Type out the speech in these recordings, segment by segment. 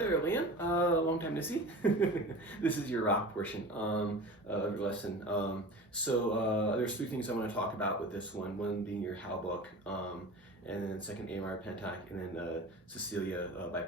there, Liam. Long time to see. This is your rock portion of your lesson. There's three things I want to talk about with this one. One being your How book, and then second A minor Pentatonic, and then Cecilia by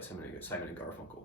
Simon and Garfunkel.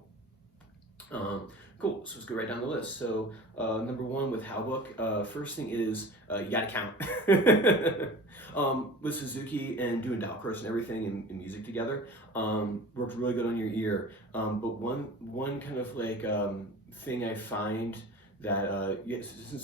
Cool, so let's go right down the list. So number one with How book, first thing is you gotta count. With Suzuki and doing dial chords and everything and music together, works really good on your ear. But one kind of like thing I find that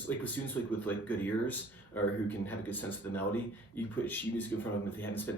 like with students with good ears or who can have a good sense of the melody, you put sheet music in front of them if they haven't spent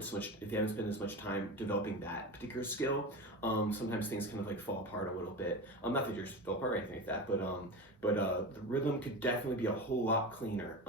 as much time developing that particular skill. Sometimes things kind of like fall apart a little bit. Not that yours fell apart or anything like that, but the rhythm could definitely be a whole lot cleaner.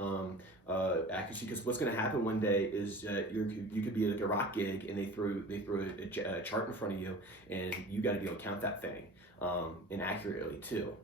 Accuracy, because what's going to happen one day is you could be like a rock gig and they throw a chart in front of you and you got to be able to count that thing and accurately too.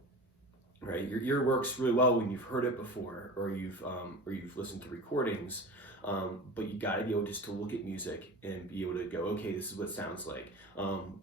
Right, your ear works really well when you've heard it before or you've listened to recordings, but you got to be able just to look at music and be able to go, okay, this is what it sounds like.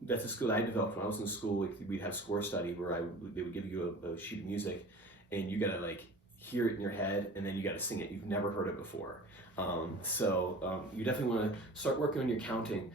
That's a skill that I developed when I was in school. Like, we'd have score study where they would give you a sheet of music, and you got to like hear it in your head, and then you got to sing it. You've never heard it before, you definitely want to start working on your counting.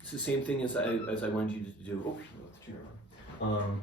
It's the same thing as I wanted you to do. Oh, the tuner on.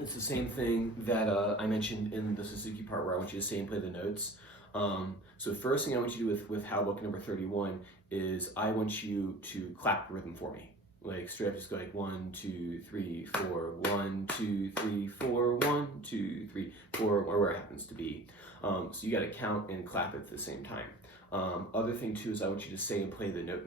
It's the same thing that I mentioned in the Suzuki part where I want you to say and play the notes. So the first thing I want you to do with How book number 31 is I want you to clap the rhythm for me. Like straight up, just go like 1, 2, 3, 4, 1, 2, 3, 4, 1, 2, 3, 4, or where it happens to be. So you got to count and clap at the same time. Other thing too is I want you to say and play the note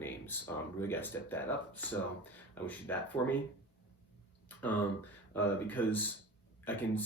names. Really got to step that up. So I want you to do that for me. Because I can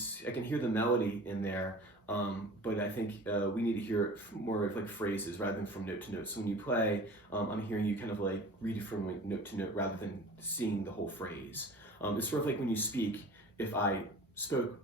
hear the melody in there, but I think we need to hear more of like phrases rather than from note to note. So when you play, I'm hearing you kind of like read it from like note to note rather than seeing the whole phrase. It's sort of like when you speak. If I spoke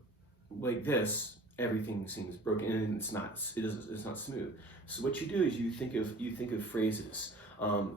like this, everything seems broken and it's not smooth. So what you do is you think of phrases.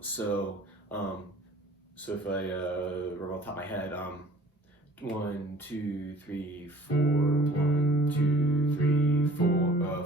So if I remember off the top of my head. 1, 2, 3, 4, 1, 2, 3, 4,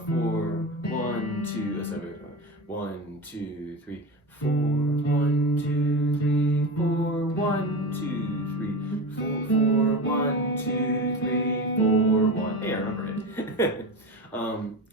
4, 1, 2, 1, 2, 3, 4, 1, 2, 3, 4, 1, 2, 3, 4, 4, 1, 2, 3, 4, 1. Hey, I remember it.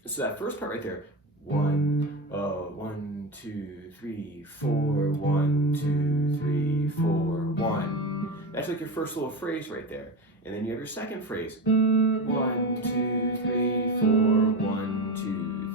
So that first part right there, 1, 1, 2, 3, 4, 1, 2, 3, 4, 1. That's like your first little phrase right there. And then you have your second phrase. 1, 2, 3, 4, 1, 2,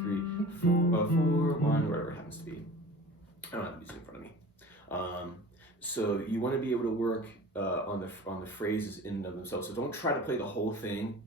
3, 4, 4, 1, whatever it happens to be. I don't have the music in front of me. So you want to be able to work on the phrases in and of themselves. So don't try to play the whole thing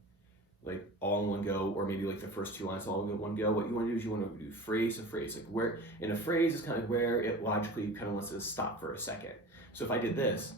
like all in one go, or maybe like the first two lines all in one go. What you want to do is you want to do phrase to phrase. Like where in a phrase is kind of where it logically kind of wants to stop for a second. So if I did this,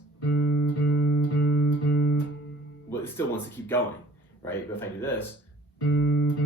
well, it still wants to keep going, right? But if I do this, and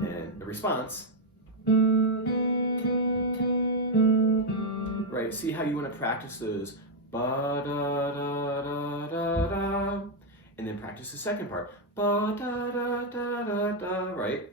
then the response, right? See how you want to practice those ba da da da da da, and then practice the second part ba da da da da da, right?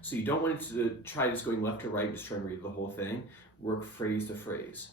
So you don't want it to try just going left to right, just trying to read the whole thing. Work phrase to phrase.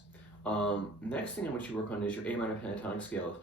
Next thing I want you to work on is your A minor pentatonic scales.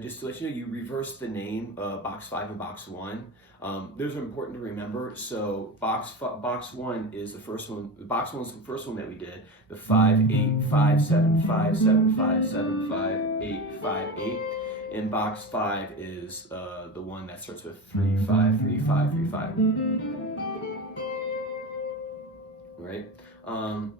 Just to let you know, you reverse the name box 5 and box 1. Those are important to remember. So box 1 is the first one. Box 1 is the first one that we did. The 5 8 5 7 5 7 5 7 5 8 5 8. And box 5 is the one that starts with 3 5 3 5 3 5. Right.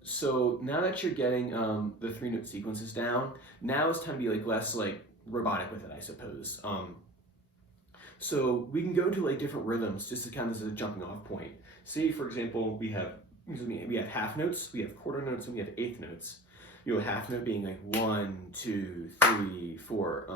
So now that you're getting the 3-note sequences down, now it's time to be like less like robotic with it, I suppose. So we can go to like different rhythms just to kind of as a jumping off point. Say for example, we have half notes, we have quarter notes, and we have eighth notes. You know, half note being like 1, 2, 3, 4.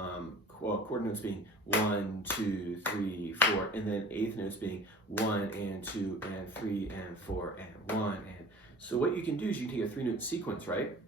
Quarter notes being 1, 2, 3, 4, and then eighth notes being 1 and 2 and 3 and 4 and 1 and. So what you can do is you can take a 3-note sequence, right?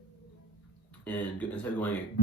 And instead of going,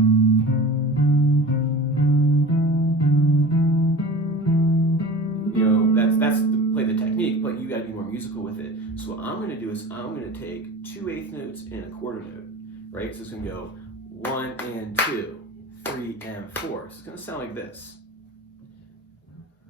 you know, that's to play the technique, but you got to be more musical with it. So what I'm going to do is I'm going to take 2 eighth notes and a quarter note, right? So it's going to go 1 and 2, 3 and 4. So it's going to sound like this.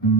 There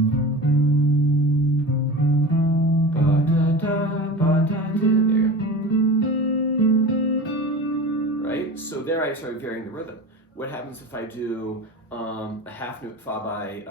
you go. Right? So there I started varying the rhythm. What happens if I do a half note fa by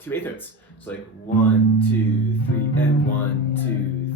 2 eighth notes? It's like 1, 2, 3, and 1, 2,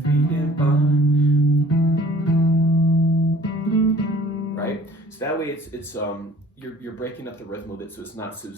3, and 1. Right? So that way it's you're breaking up the rhythm a little bit, so it's not so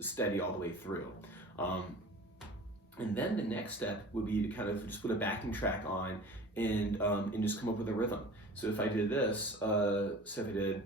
steady all the way through. And then the next step would be to kind of just put a backing track on and just come up with a rhythm. So if I did this, so if I did,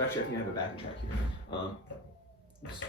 actually I think I have a backing track here.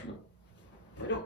No, I don't.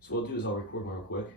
So what I'll do is I'll record one real quick.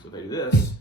So if I do this,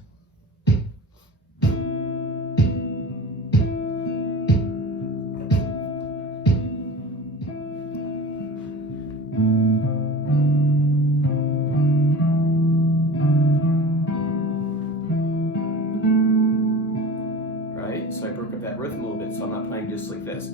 right? So I broke up that rhythm a little bit, so I'm not playing just like this.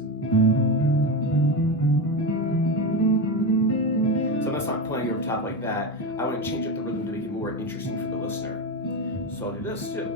So I'm not playing over top like that. I want to change up the rhythm to make it more interesting for the listener. So I'll do this too.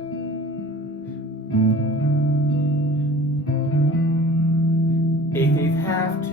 Eighth, eighth, half, 2,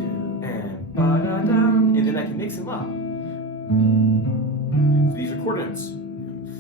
and ba-da-da. And then I can mix them up. So these are quarter notes.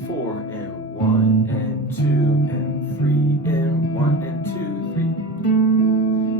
4 and 1 and 2 and 3 and 1 and 2, 3.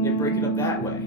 And break it up that way.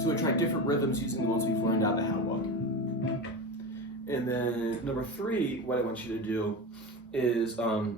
So we try different rhythms using the ones we've learned out of the how book. And then number 3, what I want you to do is for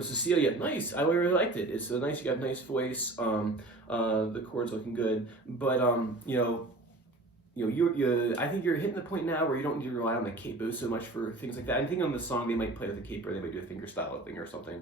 Cecilia, nice. I really liked it. It's so nice. You got a nice voice. The chords looking good, but I think you're hitting the point now where you don't need to rely on the capo so much for things like that. I think on the song they might play with the capo, they might do a fingerstyle thing or something.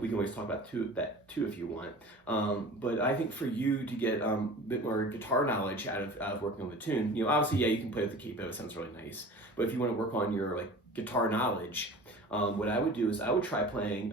We can always talk about that too if you want. But I think for you to get a bit more guitar knowledge out of working on the tune, obviously, yeah, you can play with the capo. It sounds really nice. But if you want to work on your guitar knowledge, what I would do is I would try playing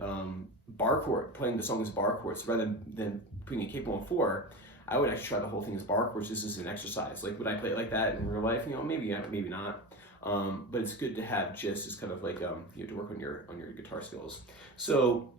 bar chord, playing the song as bar chords rather than putting a capo on 4. I would actually try the whole thing as bar chords just as an exercise. Would I play it like that in real life? Maybe not. But it's good to have just as kind of to work on your guitar skills. So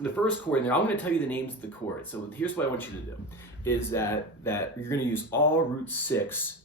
the first chord in there, I'm going to tell you the names of the chords. So here's what I want you to do: is that you're going to use all root 6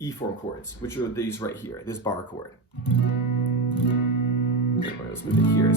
E form chords, which are these right here. This bar chord. Let's move it here.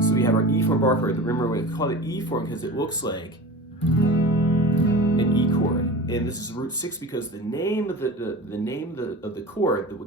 So we have our E form bar chord. Remember, we call it E form because it looks like an E chord, and this is root 6 because the name of the chord,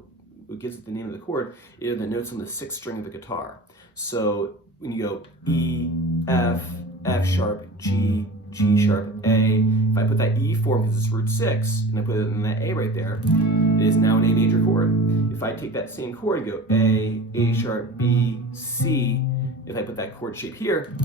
what gives it the name of the chord, are the notes on the 6th string of the guitar. So when you go E, F, F sharp, G, G sharp, A, if I put that E form because it's root 6, and I put it in that A right there, it is now an A major chord. If I take that same chord and go A sharp, B, C, if I put that chord shape here,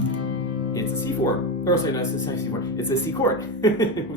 it's a C form. Or sorry, no, it's not a C form. It's a C chord.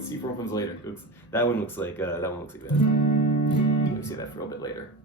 C form comes later. That one looks like that. Let me say that for a little bit later.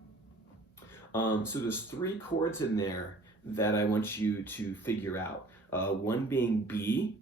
So there's 3 chords in there that I want you to figure out. One being B,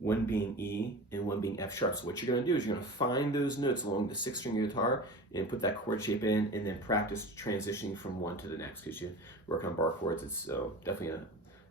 one being E, and one being F sharp. So what you're going to do is you're going to find those notes along the 6th string of your guitar and put that chord shape in, and then practice transitioning from one to the next. Because you work on bar chords, it's definitely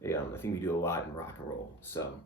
I think we do a lot in rock and roll. So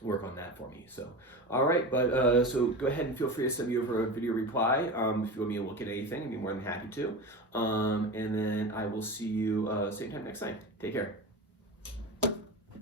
work on that for me. So all right, but so go ahead and feel free to send me over a video reply if you want me to look at anything. I'd be more than happy to. And then I will see you same time next time. Take care.